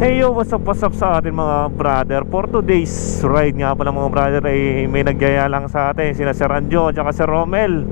Hey yo, what's up sa atin mga brother. For today's ride nga pala mga brother ay may nagyaya lang sa atin, sina Sir Anjo at saka Sir Romel.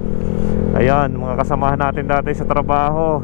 Ayan, mga kasamahan natin dati sa trabaho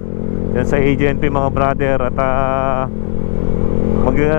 yan sa AGNP mga brother. At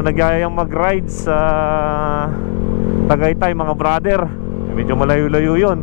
nagyayang mag-ride sa Tagaytay mga brother. Medyo malayo-layo yun,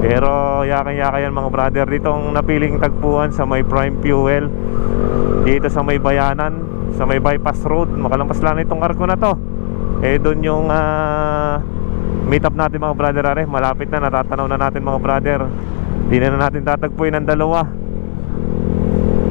pero yakan-yakan yan mga brother. Dito ang napiling tagpuan sa may Prime Fuel, dito sa may Bayanan, sa may bypass road. Makalampas lang itong arko na to. Doon yung meet up natin mga brother. Malapit na, natatanaw na natin mga brother. Di na natin tatagpuin ang dalawa.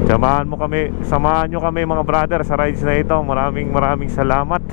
Samahan nyo kami mga brother sa rides na ito. Maraming salamat.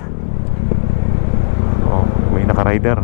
Oh, may naka-rider.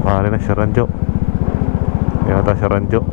Pakala na si Ranjo. Yata si Ranjo.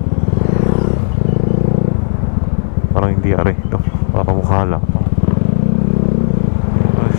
Parang hindi ito. Parang mukha lang.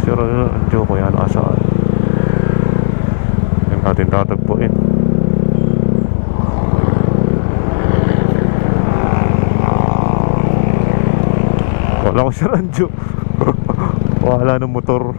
Sir Anjo ko yan, asaan? Yan natin tatagpuin. Wala ko Sir Anjo. Wala ng motor.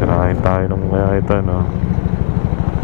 Kirahin tayo ng kaya ito, no?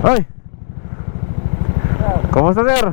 Ay! Kamusta sir?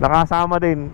Nakasama din.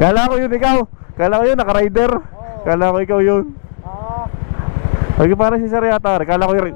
Kala ko yun ikaw. Kala ko yun naka-rider. Kala ko ikaw yun. Lagi parang si Sir yata. Kala ko yun.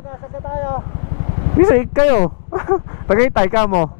Isa kayo. Tagaytay ka mo.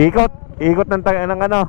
Ikot ng ano.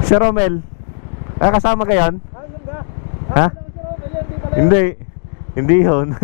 Sir Romel. Kasama ka yan? Ha? Hindi yun.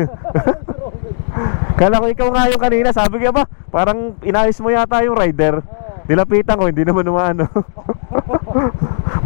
Kala ko ikaw nga yung kanina. Sabi ko ba, parang inayos mo yata yung rider. Nilapitan ko, hindi naman umano.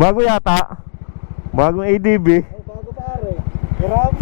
Bago yata. Bagong ADB. Bago pare. Gram.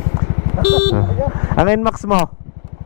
Ang NMAX mo?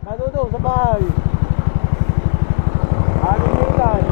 Ano doon sa bahay? Aling.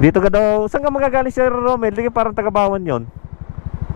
Dito ka daw. Saan ka magagaling Sir Romel? Hindi ka parang taga-Bawan yun.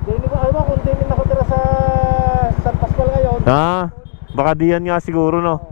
Hindi ko alam kung hindi ako tira sa San Pascual ngayon. Baka diyan nga siguro, no?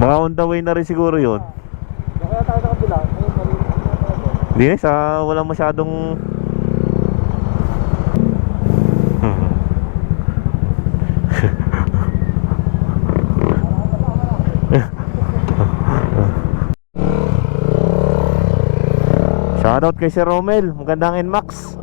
Baka on the way na rin siguro yun. Kaya tayo sa kabila. Hindi sa walang masyadong Shoutout kay Sir Romel. Magandang NMAX.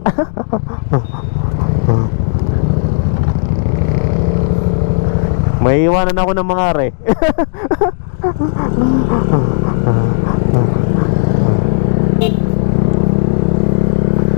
May iwanan ako ng mga are.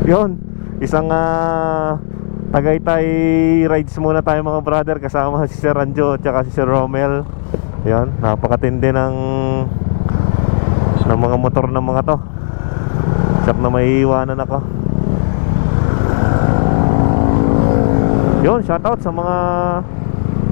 Yun, isang Tagaytay rides muna tayo mga brother. Kasama si Sir Anjo at saka si Sir Romel. Yan, napakatindi ng mga motor ng mga to. Sak na may iwanan ako. Yun, shoutout sa mga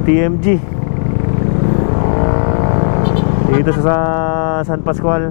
TMG dito sa San Pascual.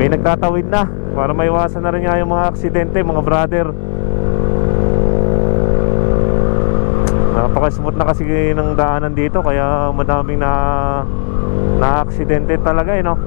May nagtatawid na para maiwasan na rin nga yung mga aksidente mga brother. Napaka-smooth na kasi ng daanan dito, kaya madaming na-aksidente talaga no?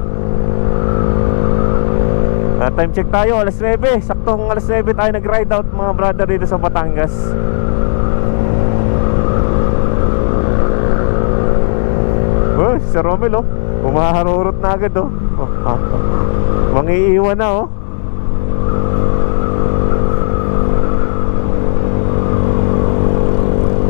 Time check tayo, alas 9. Saktong alas 9 tayo nag-ride out mga brother dito sa Batangas. Oh, si Romel umaharurot na agad mangiiwan na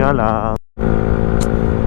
nga lang.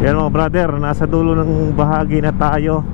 Yan mga brother, nasa dulo ng bahagi na tayo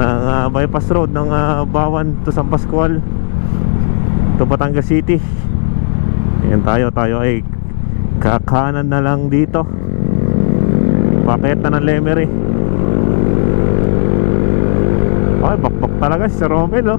ng bypass road ng Bawan to San Pascual to Batangas City. Yan tayo ay kakanan na lang dito. Paketa ng Lemery. Ay, bakbak talaga si Romel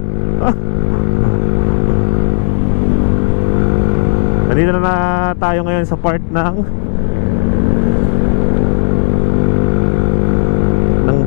Nandito na tayo ngayon sa part ng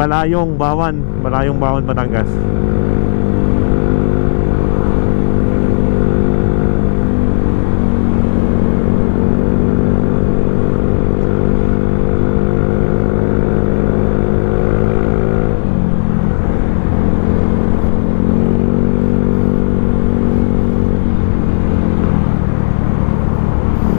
Balayong Bawan, Batangas.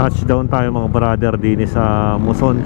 Touchdown tayo mga brother din sa Muson,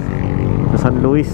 sa San Luis.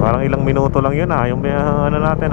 Parang ilang minuto lang yun yung ano natin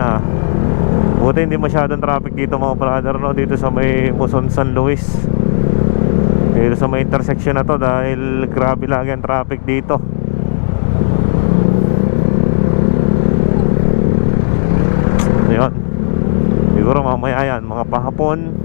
buti hindi masyadong traffic dito mga brother, no? Dito sa may Muson, San Luis, dito sa may intersection na to, dahil grabe lagi ang traffic dito. Ayun, siguro mamaya yan, mga pahapon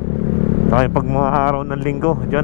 tayo pag mga araw ng linggo, dyan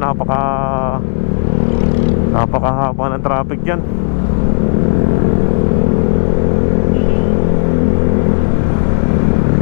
napakahaba ng traffic dyan.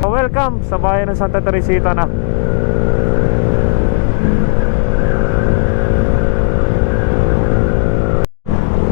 Welcome sa bayan ng Santa Teresita na.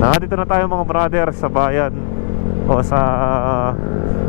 Nandito na tayo mga brother sa bayan o sa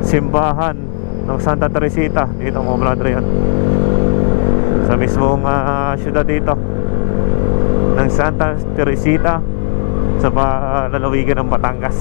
simbahan ng Santa Teresita. Dito mga brother yan, sa mismong syudad dito ng Santa Teresita, sa lalawigan ng Batangas.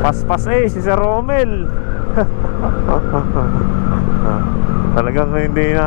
Paspas si Sir Romel. Talagang hindi na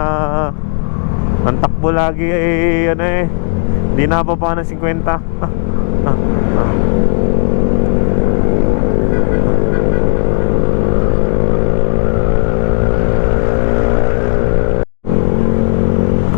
ang takbo lagi hindi nababa ng 50.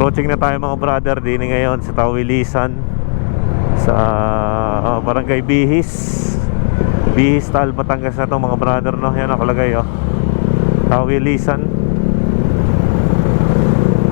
Approaching na tayo mga brother din ngayon sa Tawilisan, sa Barangay Bihis, Tal, Batangas na to mga brother, no? Yan nakalagay Tawilisan,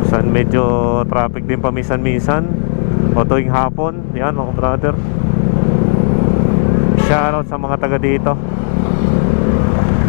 saan medyo traffic din paminsan-minsan o tuwing hapon. Yan mga brother, shoutout sa mga taga dito.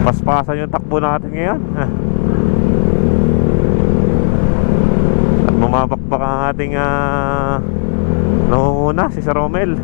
Paspasan yung takbo natin ngayon. Bumabakbak ang ating nangunguna, si Sir Romel.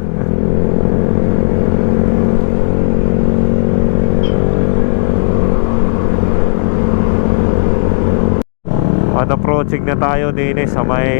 At approaching na tayo din sa may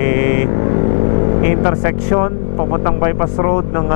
intersection papuntang bypass road ng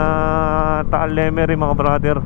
Taal Lemery mga brother.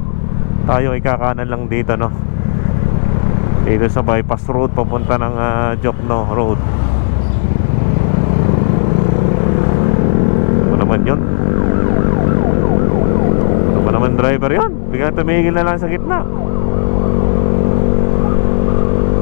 Tayo ay kakanan lang dito, no? Dito sa bypass road papunta ng Jokno Road. Yun, ano ba naman driver yun? Biglang tumigil na lang sa gitna.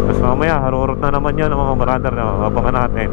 Tapos mamaya harurot na naman yun ang mga brother na abangan natin.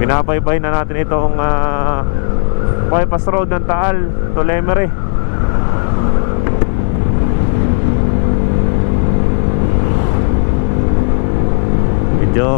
Binabaybay na natin itong bypass road ng Taal to Lemery.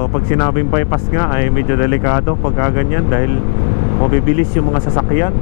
Pag sinabing bypass nga ay medyo delikado pagka ganyan, dahil mabibilis yung mga sasakyan,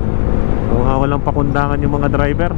walang pakundangan yung mga driver.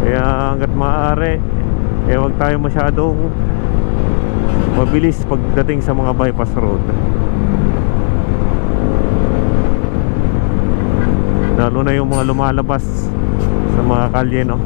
Kaya hanggat maaari huwag tayo masyadong mabilis pagdating sa mga bypass road, lalo na yung mga lumalabas sa mga kalye, no?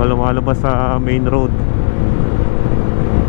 Mga lumalabas sa main road,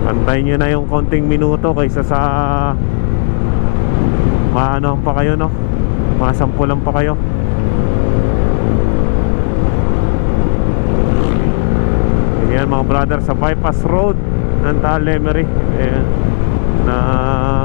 antayin nyo na yung konting minuto kaysa sa maano pa kayo, no? Masampulan pa kayo. Yan mga brother, sa bypass road ng Taal Lemery, na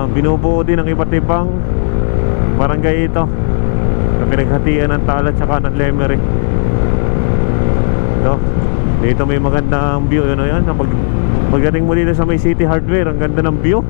binubuo din ng iba't ibang barangay ito, na pinaghatian ng Taal at saka ng Lemery. Dito may magandang view, yan. Pagdating mo dito sa may City Hardware, ang ganda ng view,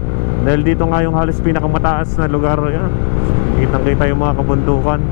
dahil dito nga yung halos pinakamataas na lugar. Yan, kitang-kita yung mga kabundukan.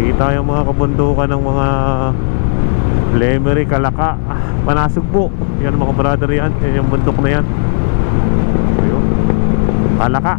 Kita yung mga kabundukan ng mga Lemery, Kalaka, Panasugbo. Yan mga brother, yan yung bundok na yan. Ayun, Kalaka.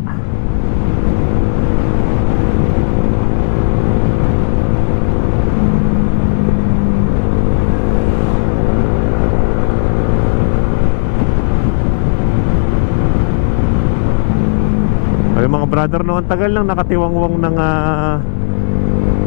brother, no, ang tagal lang nakatiwangwang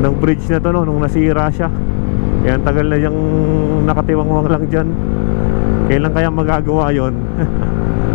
ng bridge na to, no, nung nasira siya. Kaya ang tagal na yung nakatiwangwang lang dyan. Kailan kaya magagawa yon?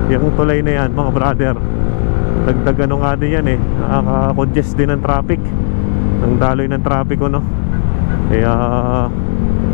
Yung tulay na yan, mga brother, dagdag ano nga din yan eh, nakaka-congest din ng traffic, ng daloy ng traffic, no. Kaya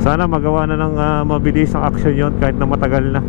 sana magawa na ng mabilis ang action yon, kahit na matagal na.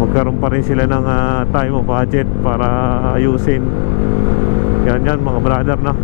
Magkaroon pa rin sila ng time o budget para ayusin yan mga brother, no.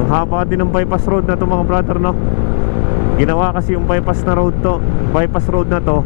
Ang haba din ng bypass road na to, mga brother, no. Ginawa kasi yung bypass road na to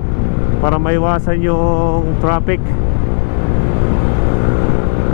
para maiwasan yung traffic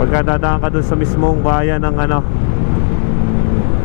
pagka dadaan ka dun sa mismong bayan ng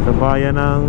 sa bayan ng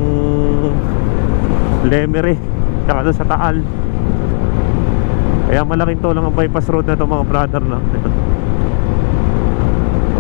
Lemery, tsaka dun sa Taal. Kaya malaking tulong ang bypass road na to, mga brother, no.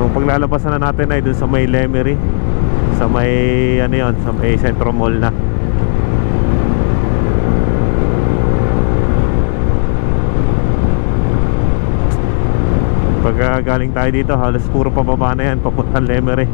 Ang paglalabasan na natin ay dun sa may Lemery, sa may sa may Centro Mall na. Pag galing tayo dito, halos puro pababa na yan papuntang Lemery.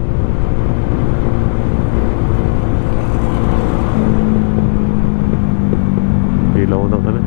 Dilaw na ka na.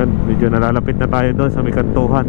Yan, medyo nalalapit na tayo doon sa may kantuhan.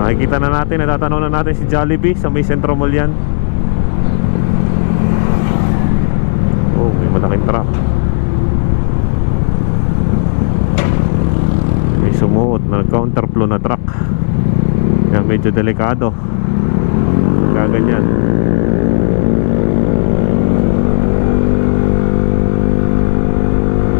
Nakikita na natin, natatanaw na natin si Jollibee sa may Centro Mall yan. Oh, may malaking truck. May sumuot na counterflow na truck. Kaya medyo delikado kaganyan.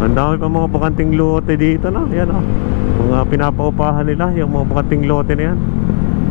Ang dami pa mga bakanting lote dito, no? Yan, oh, mga pinapaupahan nila, yung mga bakanting lote na yan.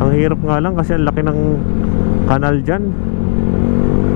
Ang hirap nga lang kasi ang laki ng kanal dyan.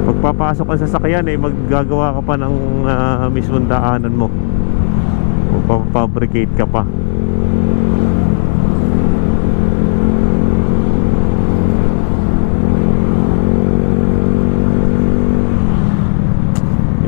Pagpapasok ang sasakyan eh, maggagawa ka pa ng mismong daanan mo, magpapabricate ka pa.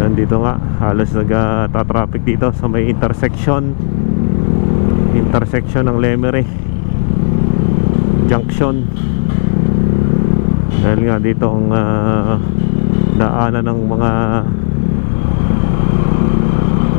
Yan, dito nga halos nagtatraffic dito sa may intersection ng Lemery Junction. Dahil nga dito ang daanan ng mga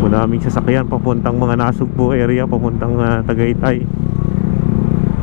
maraming sasakyan papuntang mga Nasugbu area, papuntang Tagaytay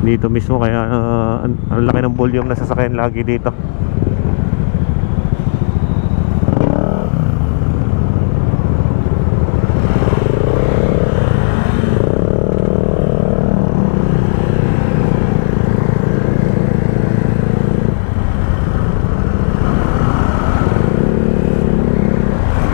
dito mismo. Kaya ang laki ng volume na sasakyan lagi dito.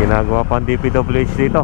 Ginagawa pa ang DPWH dito.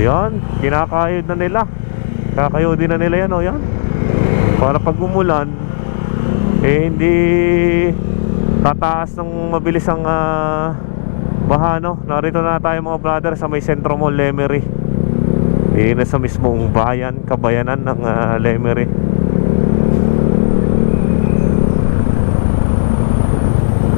Yan, kinakayod na nila. Kakayodin na nila yan, o yan. Para pag umulan eh hindi tataas ng mabilis ang baha, no. Narito na tayo, mga brother, sa may Centro Mall, Lemery. Hindi na sa mismong kabayanan ng Lemery.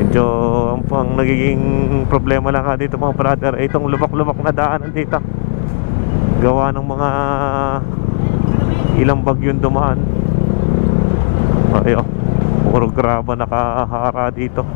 Medyo ang nagiging problema lang dito, mga brother, ay itong lubak-lubak na daanan dito. Gawa ng mga ilang bagyong dumaan. Ayo, puro graba nakahara dito.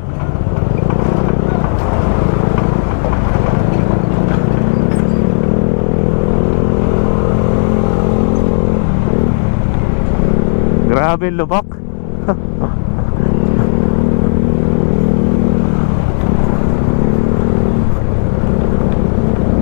Grabe lubak.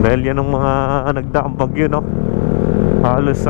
Dahil yan ang mga nagdaang bagyo, no. Halos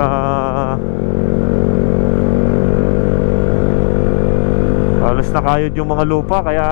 halos nakayod yung mga lupa, kaya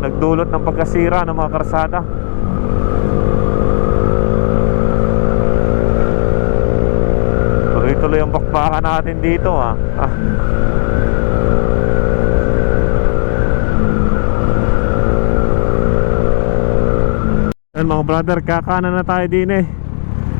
nagdulot ng pagkasira ng mga karsada. Tuloy-tuloy ang bakbakan natin dito, Yan, mga brother, kakanan na tayo din eh.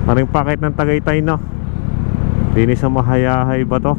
Maring packet ng Tagaytay, no. Dini sa Mahayahay ba to?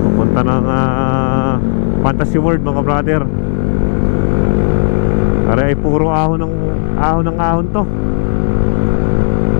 Pupunta ng Fantasy World mga brother. Are ay puro ahon ng ahon to.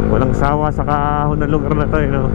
Walang sawa sa kaahon ng lugar na to, you know?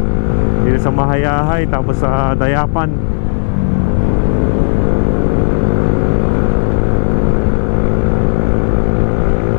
Dito sa Mahayahay, tapos sa Dayapan.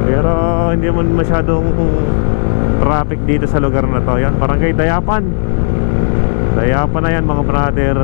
Pero hindi man masyadong traffic dito sa lugar na to. Yan, Barangay Dayapan. Dayapan na yan mga brother.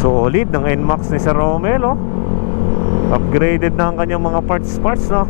Solid ng NMAX ni Sir Romel, oh. Upgraded na ang kanyang mga parts, no.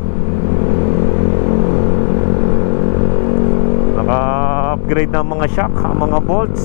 Naka-upgrade na ang mga shock, ang mga bolts.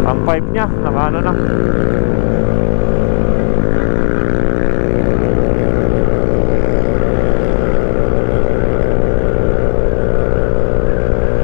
Ang pipe niya, naka-ano na.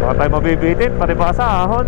Baka tayo mabibitin, palibasa ahon.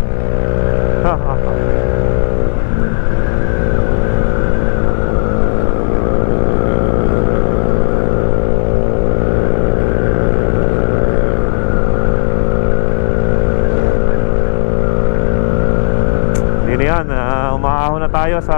Yan, umaahon na tayo sa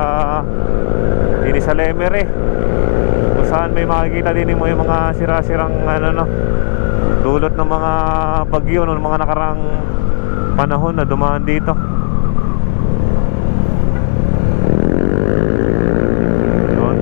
dini sa Lemer, kung saan may makikita din mo yung mga sira-sirang dulot ng mga bagyo ng mga nakaraang panahon na dumaan dito. Yun.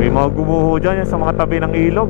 May mga gumuho dyan sa mga tabi ng ilog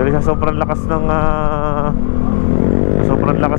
dahil sa sobrang lakas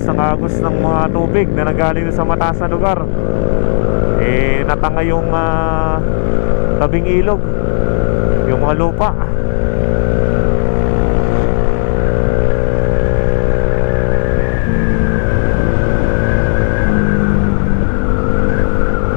ng agos ng mga tubig na nagaling sa mataas na lugar. Natanga yung tabing ilog, yung mga lupa.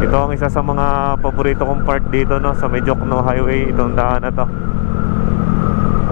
Ito ang isa sa mga paborito kong part dito, no, sa Jokno Highway, itong daan na to.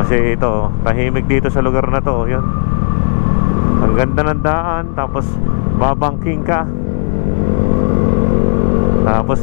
Kasi ito, tahimik dito sa lugar na to. Yun, ang ganda ng daan, tapos babangking ka. Tapos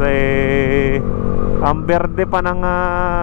ang berde pa ng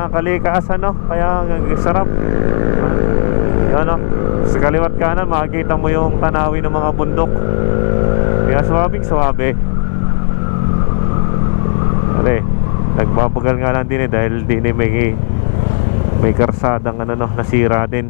kalikasan, no? Kaya sarap. Yan, no? Sa kaliwat kanan makikita mo yung tanawin ng mga bundok. Kaya suwabe. Nagbabagal nga lang din dahil din may karsadang nasira din.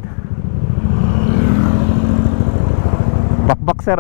Bakbak sir,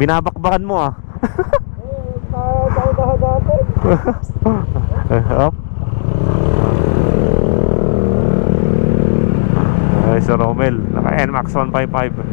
binabakbakan mo, Up. Ay, Sir Romel, naka NMAX 155.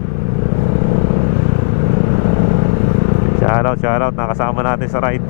Shoutout, nakasama natin sa ride.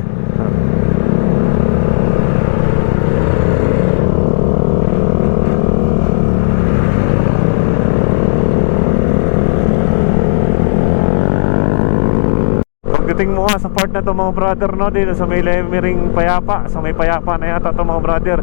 Pagdating mo sa part na to mga brother, no, dito sa may Lemering Payapa, sa may Payapa na yata to mga brother,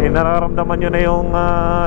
nararamdaman nyo na yung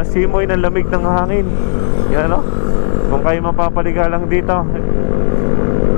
simoy ng lamig ng hangin. Yan, no? Kung kayo mapapaliga lang dito,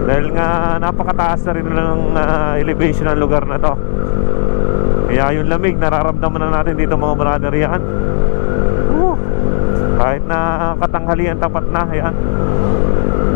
dahil nga napakataas na rin ng elevation ng lugar na to, kaya yung lamig nararamdaman na natin dito mga brother. Yan, kahit na katanghalian tapat na, yan.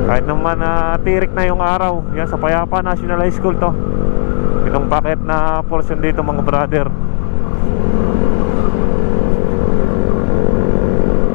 Kahit naman tirik na yung araw, yan sa Payapa National High School to. Itong packet na portion dito mga brother.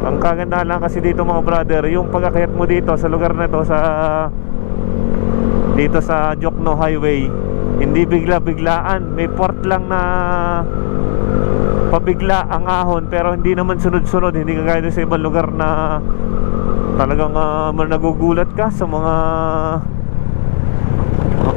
Ang kaganda lang kasi dito mga brother, yung pag-akyat mo dito sa lugar na to, dito sa Jokno Highway, hindi bigla-biglaan. May port lang na pabigla ang ahon, pero hindi naman sunod-sunod. Hindi kagaya sa ibang lugar na talagang nagugulat ka sa mga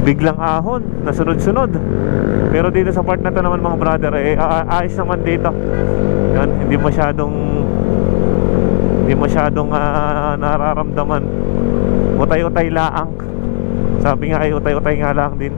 biglang ahon na sunod-sunod. Pero dito sa part na to naman mga brother, ayos naman dito. Yan, hindi masyadong nararamdaman. Utay-utay laang. Sabi nga ay utay-utay nga lang din.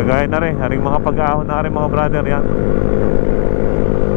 Kagaya na rin, haring mga pag-ahon na rin mga brother. Yan,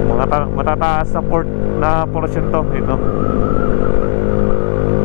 mga matataas sa port na portion to. Ito,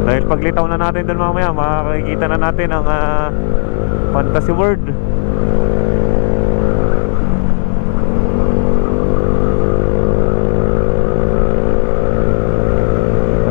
Dahil paglitaw na natin doon mamaya, makikita na natin ang Fantasy World.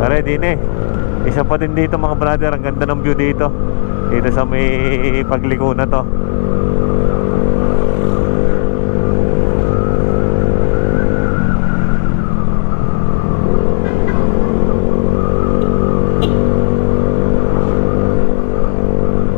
Pare din eh, isa pa din dito mga brother, ang ganda ng view dito. Dito sa may pagliko na to.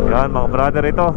Yan mga brother, ito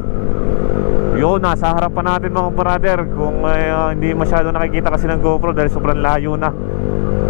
yun, nasa harapan natin mga brother. Kung hindi masyado nakikita kasi ng GoPro dahil sobrang layo na,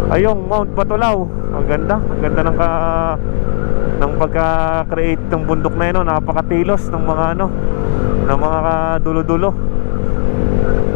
ayong Mount Batulao. Ang ganda ng pagka-create ng bundok na yun, no? Napakatilos ng mga ng mga dulo-dulo,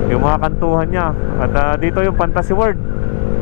yung mga kantuhan niya. At dito yung Fantasy World.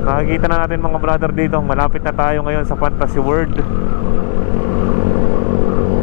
Nakikita na natin mga brother dito. Malapit na tayo ngayon sa Fantasy World.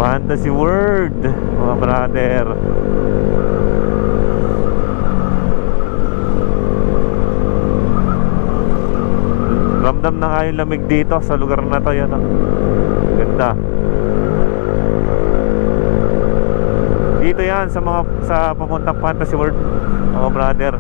Fantasy World mga brother. Ramdam na nga yung lamig dito sa lugar na to. Yan, ganda. Dito yan sa papuntang Fantasy World mga brother.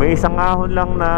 May isang ahon lang na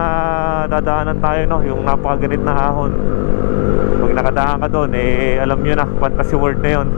dadaanan tayo, no? Yung napakaganit na ahon. Pag nakadaan ka doon, alam nyo na, Fantasy World na yun.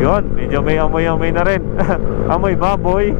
Yun, medyo may amoy-amoy na rin. Amoy baboy.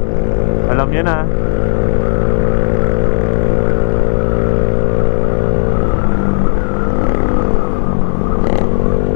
Alam nyo na.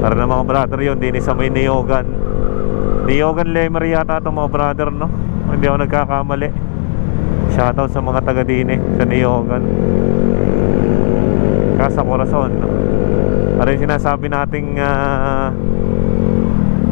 Para na mga brother yun, din sa may Niogan Lemer yata ito mga brother, no? Hindi ako nagkakamali. Shoutout sa mga taga din sa Niogan, Casa Corazon, no? Para yung sinasabi nating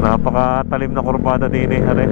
napakatalim na kurbada din are.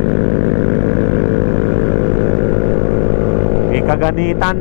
Ikaganitan.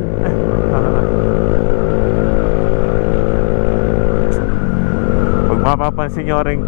Pag mapapansin nyo ring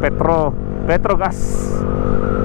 Petrogas,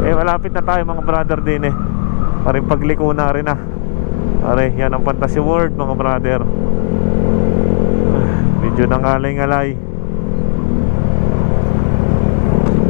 malapit na tayo mga brother din Paring pagliko na rin Pare, yan ang Fantasy World mga brother. Medyo nangalay-ngalay.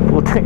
Puta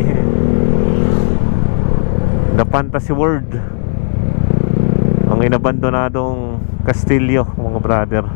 The Fantasy World, ang inabandonadong kastilyo mga brother.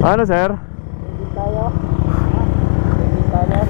Ano sir? Hindi tayo. Hindi tayo.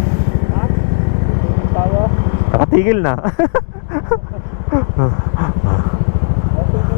Ha? Hindi tayo. Nakatigil na. Hindi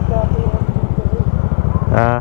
tayo. Ah,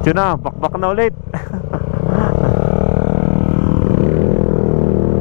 diretso na, bakbak na ulit.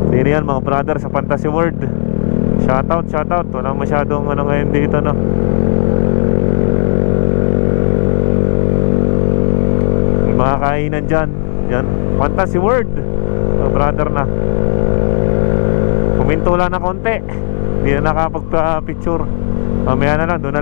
Hindi yan mga brother sa Fantasy World. Shoutout. Walang masyadong ngayon dito, no? May mga kainan dyan. Yan, Fantasy World mga brother na. Puminto lang na konti, hindi na nakapagpa-picture. Mamaya na lang, doon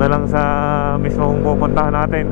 na lang sa mismong pupuntahan natin.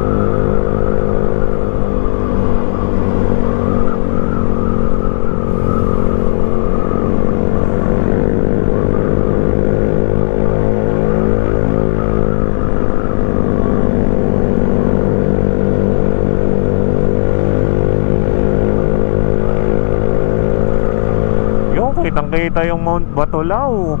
Kitang-kita yung Mount Batulao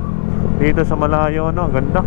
dito sa malayo, no? Ang ganda.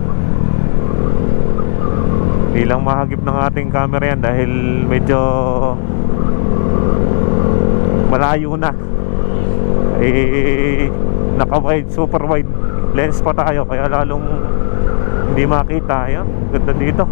Hindi lang mahagip ng ating camera yan dahil medyo malayo na. Naka-wide, super wide lens pa tayo, kaya lalong hindi makita. Ayan, ganda dito.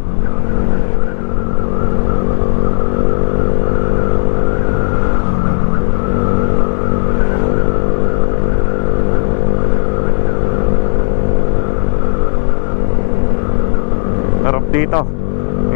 dito.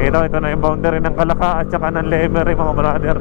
Ito na yung boundary ng Kalaka at saka ng Lemery, mga brother.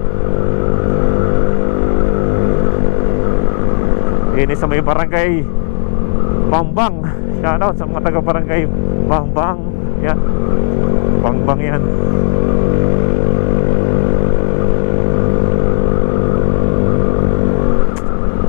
Ini sa may barangay Bangbang. Shoutout sa mga taga barangay Bangbang. Yan, Bangbang yan.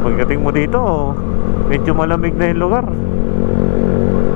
Pagdating mo dito, medyo malamig na yung lugar.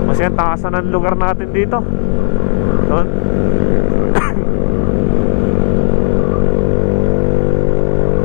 Kasi ang taasan ng lugar natin dito. Doon.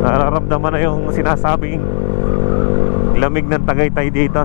Nararamdaman na yung sinasabing lamig ng Tagaytay dito.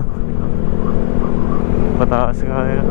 Mataas nga yan.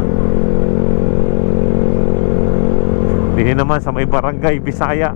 Hindi naman sa may barangay Bisaya.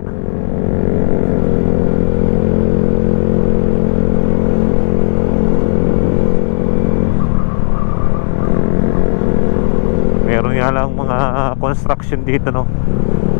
Meron nga lang mga construction dito, no?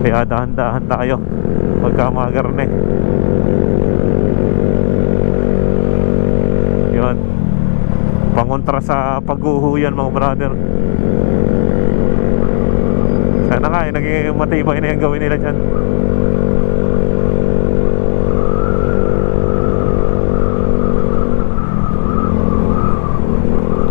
Kaya dahan-dahan tayo pagka magarne. Yun, pangontra sa paghuhuyan, mga brother. Sana nga naging matibay na yung gawin nila dyan.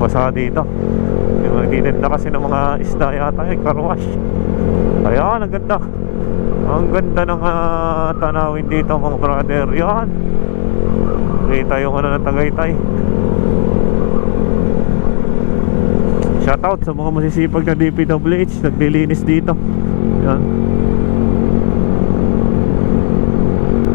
Basa dito. Yung nagtitinda kasi ng mga isda yata, karwash. Ayan, ang ganda. Ang ganda ng tanawin dito, mga brother. Yan, kita yung ano ng Tagaytay. Shoutout sa mga masisipag na DPWH naglilinis dito. Yan.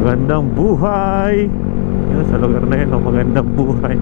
Magandang buhay. Yun, sa lugar na yun, magandang buhay.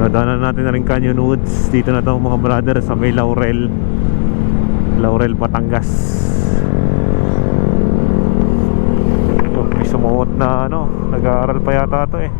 Nadaanan natin na rin Canyon Woods. Dito na to, mga brother, sa may Laurel, Batangas. Oh, may sumuot na ano, nag-aaral pa yata to eh.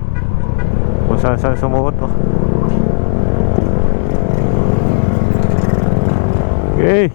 Kung saan sumuot to. Okay.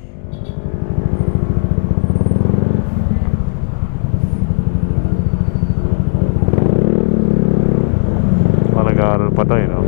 Nag-aaral pa to eh, no?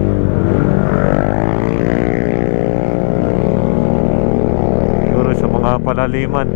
Siguro sa mga palaliman.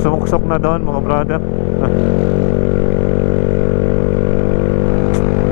Sumuksok na doon, mga brother.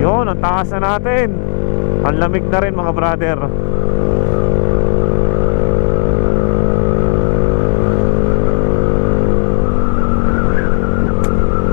Yun, ang taas na natin. Ang lamig na rin, mga brother.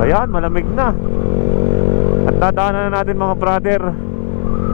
Ayan, malamig na. At dadaanan na natin, mga brother,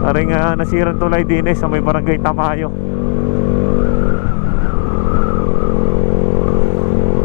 aring nasirang tulay din sa may barangay Tamayo.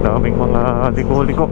Daming mga liko-liko.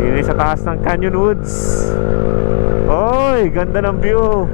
Ini sa taas ng Canyon Woods. Oy, ganda ng view.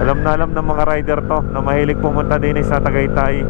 Alam na alam ng mga rider to na mahilig pumunta din sa Tagaytay,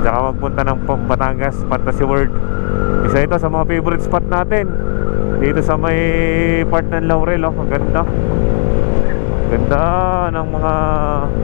tsaka magpunta ng Batangas, Fantasy World. Isa ito sa mga favorite spot natin dito sa may part ng Laurel. Ang ganda. Ganda ng mga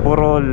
burol.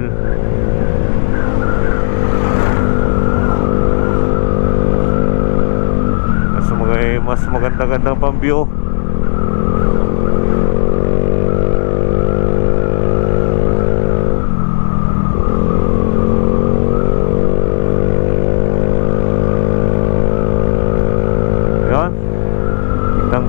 Mas maganda-ganda pang view.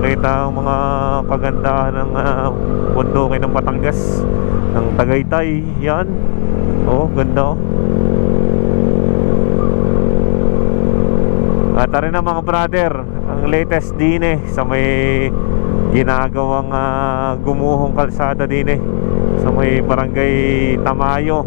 Kita ang mga mga kagandahan ng bundukin ng Batangas, ng Tagaytay. Yan. Oh, ganda oh. At rin na mga brother, ang latest din sa may ginagawang gumuhong kalsada din sa may barangay Tamayo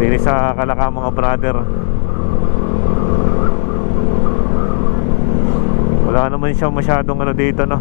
din sa Kalaka mga brother. Wala naman siya masyadong dito no.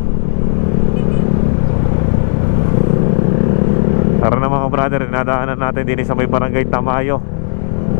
Tara na mga brother, nadaanan natin din sa may barangay Tamayo.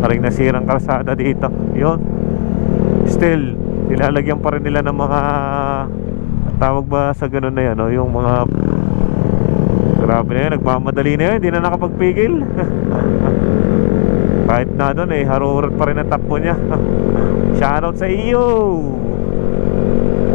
Paring nasirang kalsada dito. Yun. Still, nilalagyan pa rin nila ng mga tawag ba sa ganun na yan, no? Yung mga grabe na yan, nagmamadali na yan, hindi na nakapagpigil. Kahit na doon harurot pa rin ang takbo niya. Shoutout sa iyo.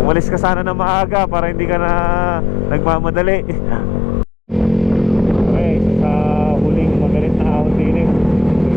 Umalis ka sana na maaga para hindi ka na nagmamadali. Okay, sa huling magalit na ahon din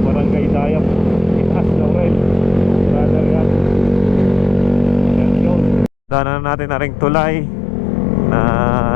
barangay Dayap, Itaas Laurel. Brother yan. Daanan natin na ring tulay na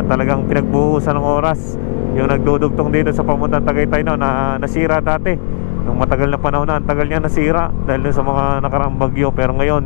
talagang pinagbuhusan ng oras. Yung nagdudugtong dito sa pamuntang Tagaytay na nasira dati. Nung matagal na panahon na, ang tagal niya nasira dahil sa mga nakaraang bagyo. Pero ngayon,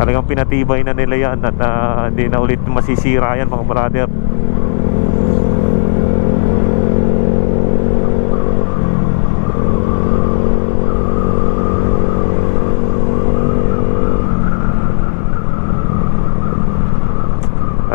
talagang pinatibay na nila yan at hindi na ulit masisira yan mga brother.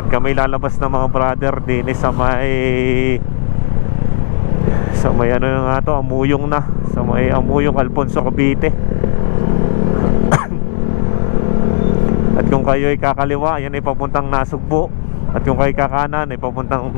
Kami lalabas ng mga brother din sa may nga to, Amuyong na, sa may Amuyong Alfonso Cavite. At kung kayo ay kakaliwa, yan ay papuntang Nasugbo. At kung kayo kakanan ay papuntang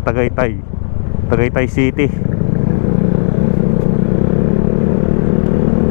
Tagaytay City.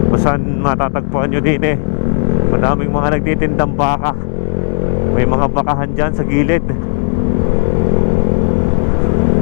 Kung saan matatagpuan nyo din madaming mga nagtitindang baka. May mga bakahan dyan sa gilid.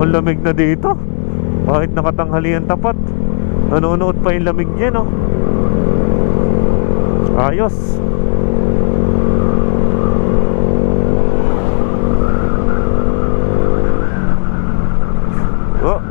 Ang lamig na dito. Kahit nakatanghalian tapat, nanonood pa yung lamig niya, no? Ayos. Oh.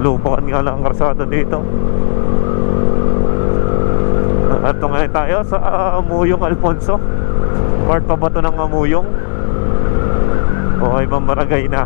Lupakan nga lang ang karsada dito. At ngayon tayo sa Amuyong Alfonso. Part pa ba ito ng Amuyong? O ibang barangay na?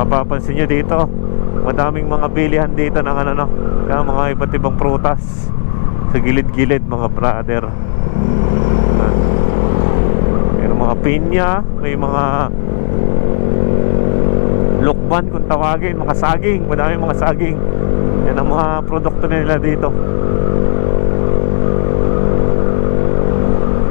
Mapapansin nyo dito, madaming mga bilihan dito ng mga iba't ibang prutas sa gilid-gilid mga brother. May mga pinya, may mga lukban kung tawagin, mga saging, madaming mga saging. Yan ang mga produkto nila dito.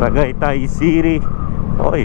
Tagaytay City. Oy,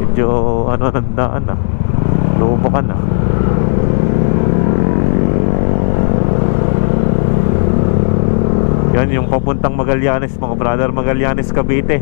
medyo nandaan lubukan yan yung papuntang Magallanes mga brother, Magallanes Cavite.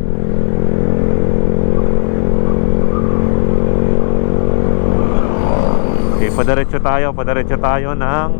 Okay, padiretso tayo ng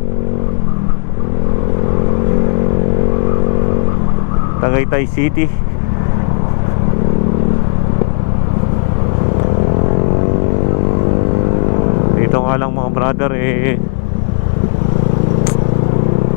Tagaytay City. Dito nga lang mga brother ano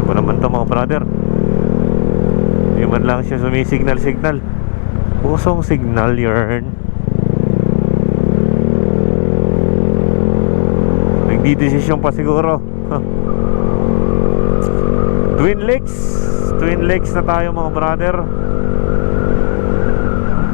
ba naman to mga brother, hindi man lang siya sumisignal. Pusong signal yarn. Nagdidesisyon pa siguro. Twin Lakes na tayo mga brother.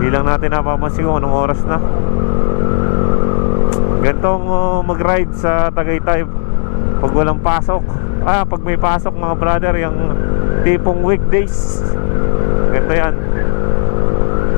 Bilang natin napapansin kung anong oras na. Gantong mag-ride sa Tagaytay pag walang pasok. Pag may pasok mga brother, yung tipong weekdays. Ganito yan.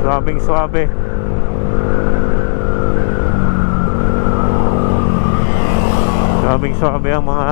Swabing swabe. Swabing swabe ang mga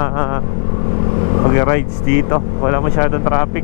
mag-rides dito. Wala masyadong traffic.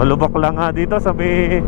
Malubak lang nga dito sa may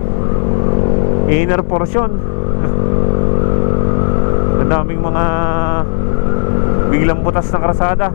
inner portion. Ang daming mga biglang butas ng kalsada.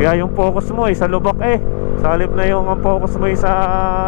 Kaya yung focus mo sa lubak sa halip na yung ang focus mo sa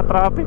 traffic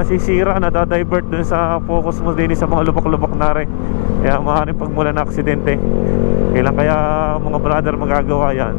nasisira, nadadivert dun sa focus mo din sa mga lubak-lubak na rin. Kaya maaaring pagmula na aksidente. Kailan kaya mga brother magagawa yan?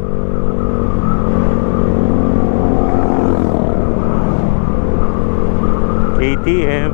KTM.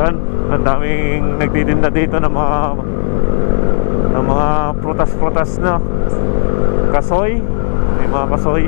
Yan, ang daming nagtitinda dito ng mga prutas-prutas na kasoy. May mga kasoy,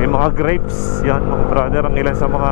may mga grapes. Yan mga brother, ang ilan sa mga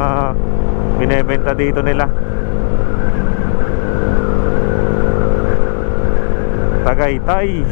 binebenta dito nila. Tagaytay.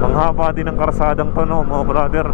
Ang haba din ng karsadang to, no, mga brother.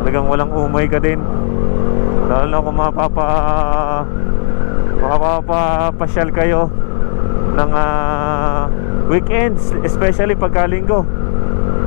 Talagang walang umay ka din. Lalo na kung mapapasyal kayo ng weekends, especially pagkalinggo.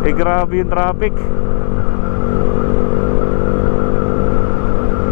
Grabe yung traffic.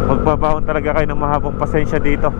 Magbabaon talaga kayo ng mahabang pasensya dito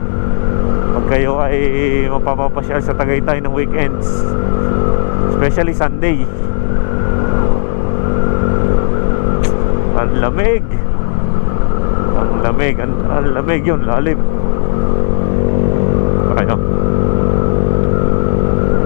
pag kayo ay mapapasyal sa Tagaytay ng weekends, especially Sunday. Ang lamig. Ang lamig yun, lalim. Ayo.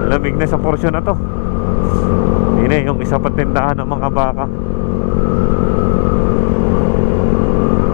Lamig na sa portion na to. Yun yung isa pang tindahan ng mga baka.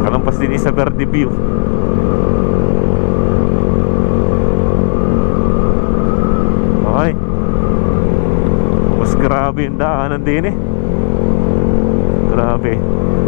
Kalampas din sa Verde View. Okay. Mas grabe yung daanan din Grabe.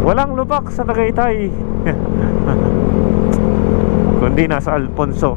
Walang lubak sa Tagaytay. Kundi nasa Alfonso.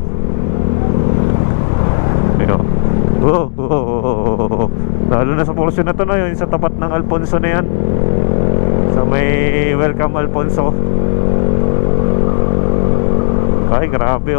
Lalo na sa portion na to na yun, sa tapat ng Alfonso na yan, sa may Welcome Alfonso. Ay grabe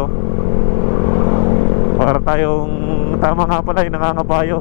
para tayong tama nga pala yung nangangabayo.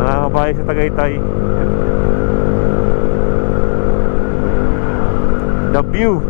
Nangangabayo sa Tagaytay. The view.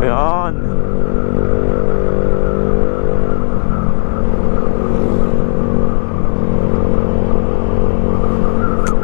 Ayan.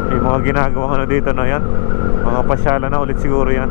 May mga ginagawang dito na yan. Mga pasyalan na ulit siguro yan.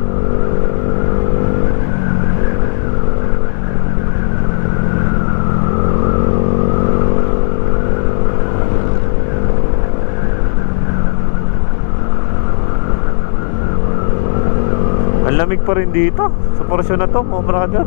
Ang lamig pa rin dito sa portion na to, mga brother.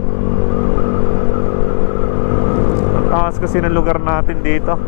Ang taas kasi ng lugar natin dito.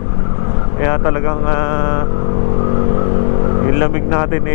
Kaya talagang yung lamig natin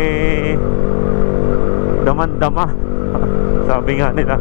daman-dama. Sabi nga nila.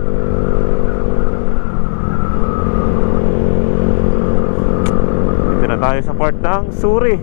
Dito na tayo sa part ng Suri.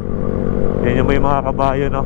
Yan yung may mga kabayo, no?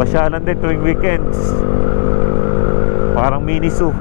Pasyalan din tuwing weekends. Parang mini zoo.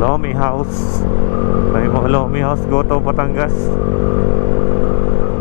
Lomi House. May mga Lomi House, Goto, Batangas.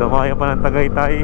Dumaya pa ng Tagaytay.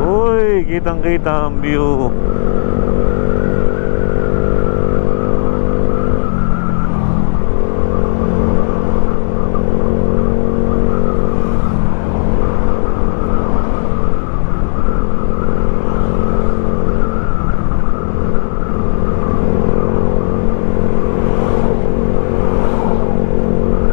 Uy, kitang-kita ang view.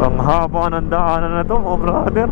Ang haba ng daanan na to, mga brother.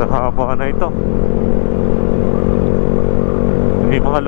Sa haba na ito. May mga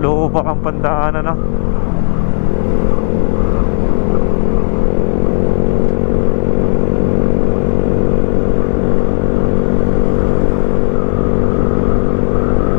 lubak ang pandaanan na.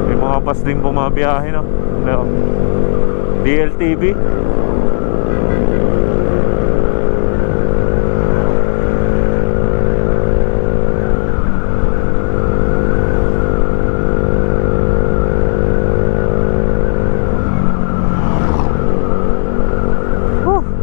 May mga bus din bumabiyahe na. DLTV.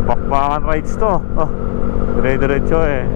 Bakbakan rides to. Oh, dire-diretso eh.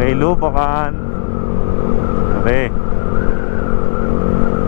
May lupakan. Okay.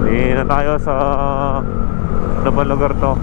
Hindi na tayo sa ano ba lugar to?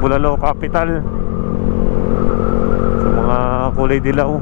Bulalo Capital. Sa mga kulay dilaw.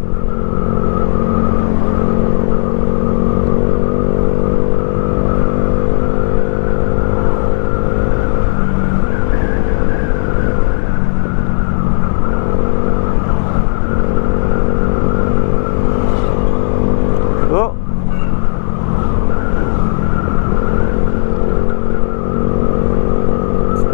Oh.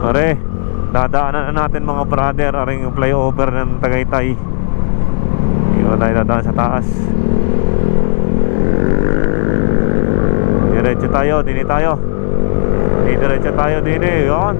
Pare, dadaanan na natin mga brother aring flyover ng Tagaytay. Hindi ba tayo dadaan sa taas? Diretso tayo, dini tayo. Diretso tayo, dini. Yun.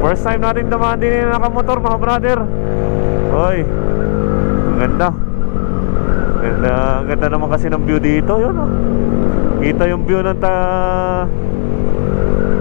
First time natin dumaan din na nakamotor mga brother. Oy, ang ganda. Ang ganda naman kasi ng view dito. Yun oh. Kita yung view ng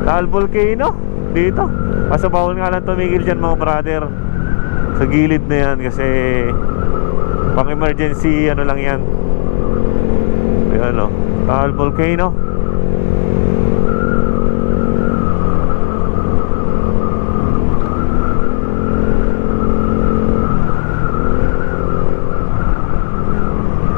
Taal Volcano dito. Kaso bawal nga lang tumigil dyan mga brother. Sa gilid na yan kasi pang emergency ano lang yan. Ayan o, Taal Volcano.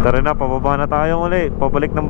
Tara na, pababa na tayo uli. Pabalik ng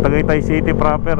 Tagaytay City proper.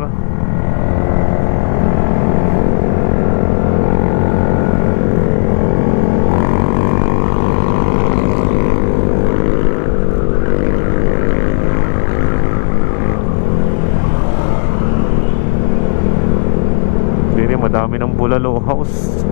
Hindi, madami ng Bulalo House.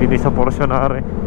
Hindi sa Portionare.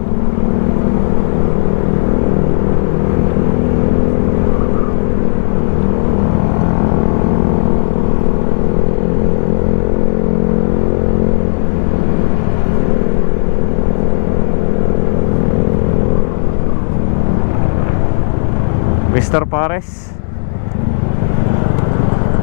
Mr. Pares.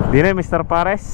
Dire Mr. Pares.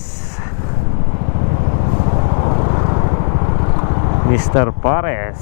Mr. Pares.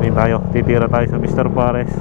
Hindi tayo, titira tayo sa Mr. Pares.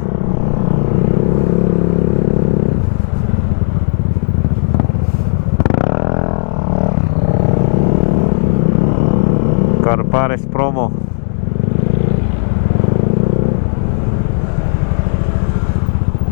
Car Pares promo.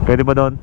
Pwede ba doon?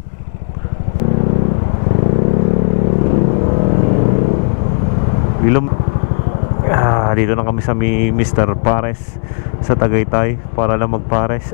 Dito na kami sa Mr. Pares sa Tagaytay para lang magpares.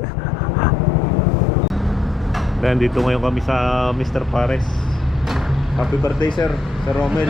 Then dito ngayon kami sa Mr. Pares. Happy birthday sir, Sir Romel.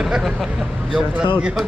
Joke lang yun.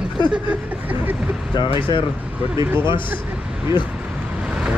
Tsaka kay sir, birthday bukas. Yun.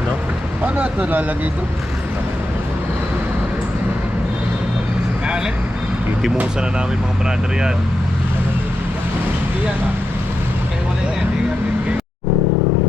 Ano? Paano ito lalagay ito? Kalit? Titimusan na namin mga brother yan. Iyan ah. Kaya wala yan.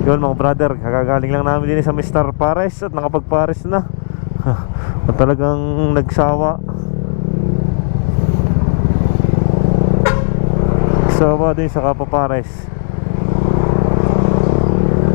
Yun mga brother, kakagaling lang namin din sa Mr. Pares at nakapagpares na. At talagang nagsawa. Sawa din sa kapapares.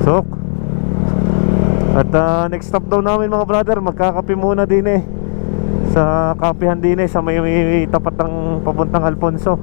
Sok. At next stop daw namin mga brother, magkakape muna din sa kapihan din sa may tapat ng papuntang Alfonso.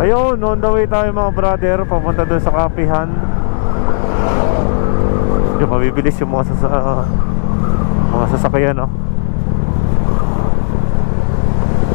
Ayun, on the way tayo mga brother, papunta doon sa kapihan. Yung mabibilis yung mga sasakyan, no?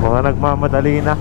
Mga nagmamadali na,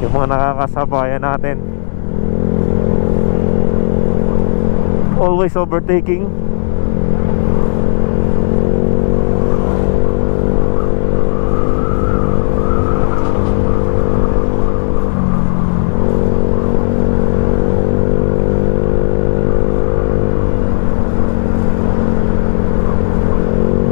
yung mga nakakasabayan natin. Always overtaking.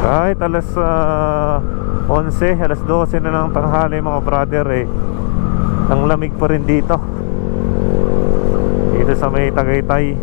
Kahit alas 11, alas 12 na ng tanghali mga brother ang lamig pa rin dito sa may Tagaytay.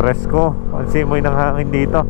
Presko, ang simoy ng hangin dito.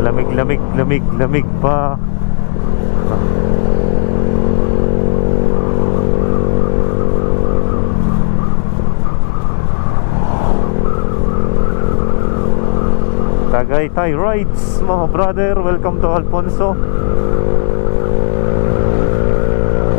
Lamig pa. Tagaytay rides mga brother, welcome to Alfonso.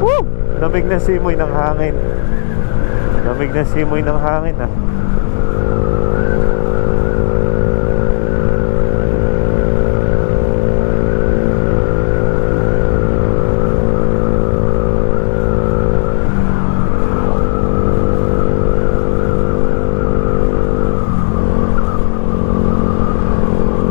Woo! Lamig na simoy ng hangin.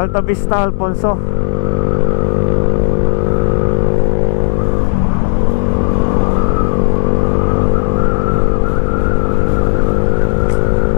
Alta Vista, Alfonso.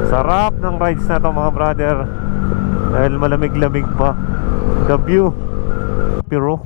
Sarap ng rides na to mga brother, dahil malamig-lamig pa. The view, pero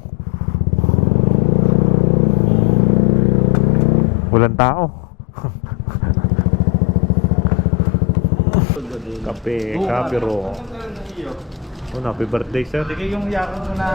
walang tao. Kape, kapiro. Oh, happy birthday sir. Hindi yung yakin mo na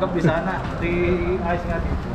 gabi sana. Hindi ayos nga dito.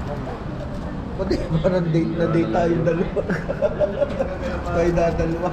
Pati parang date na date tayong dalawa. Tayo dadalawa.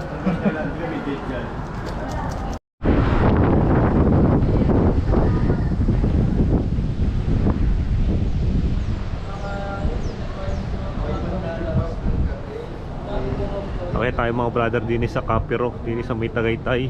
Okay tayo mga brother din sa Kapiro, din sa may Tagaytay.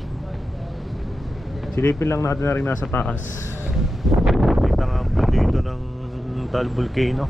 Silipin lang natin na rin nasa taas. Kita nga po dito ng Taal Volcano.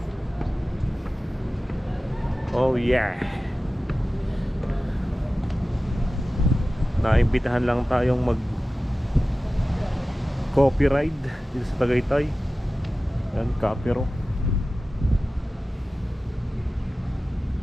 Oh yeah. Naimbitahan lang tayong mag coffee ride dito sa Tagaytay. Yan, Kapiro.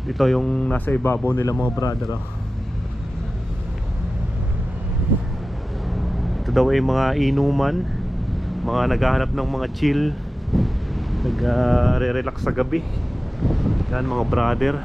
Ito yung nasa ibabaw nila mga brother, oh. Ito daw ay mga inuman, mga naghahanap ng mga chill, nag-relax sa gabi. Yan mga brother,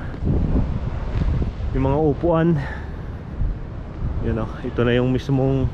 yung mga upuan. Yan, oh. Ito na yung mismong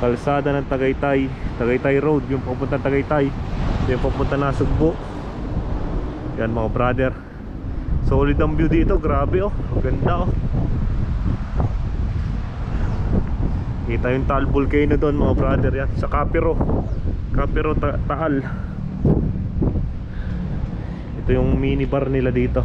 kalsada ng Tagaytay, Tagaytay Road, yung papuntang Tagaytay. Ito yung papunta na Sugbo. Yan mga brother, solid ang view dito, grabe oh, ang ganda oh. Kita yung Taal Volcano doon mga brother, yan sa Capiro Taal. Ito yung minibar nila dito,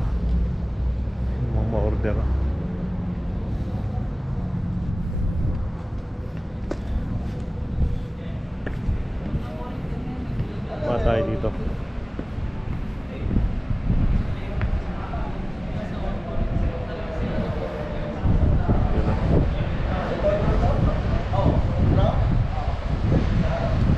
yung mga ma-order oh. Pa tayo dito. Yun na.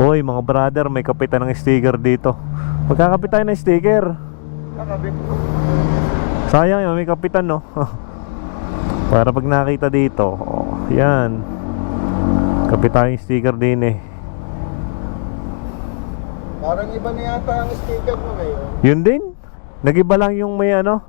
Hoy mga brother, may kapitan ng sticker dito. Magkakapit tayo ng sticker. Kakabit. Sayang yun, may kapitan no. Para pag nakita dito, oh, yan. Kapit tayong sticker din eh. Parang iba na yata ang sticker mo ngayon. Yun din. Nagiba lang yung may ano.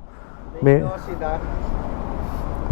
May May, glossy na.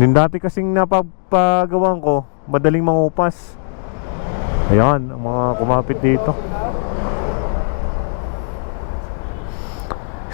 yung dati kasing napapagawan ko, madaling mangupas. Ayan, ang mga kumapit dito.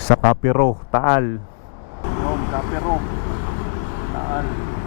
Sa Capiro, Taal. Capiro. Taal.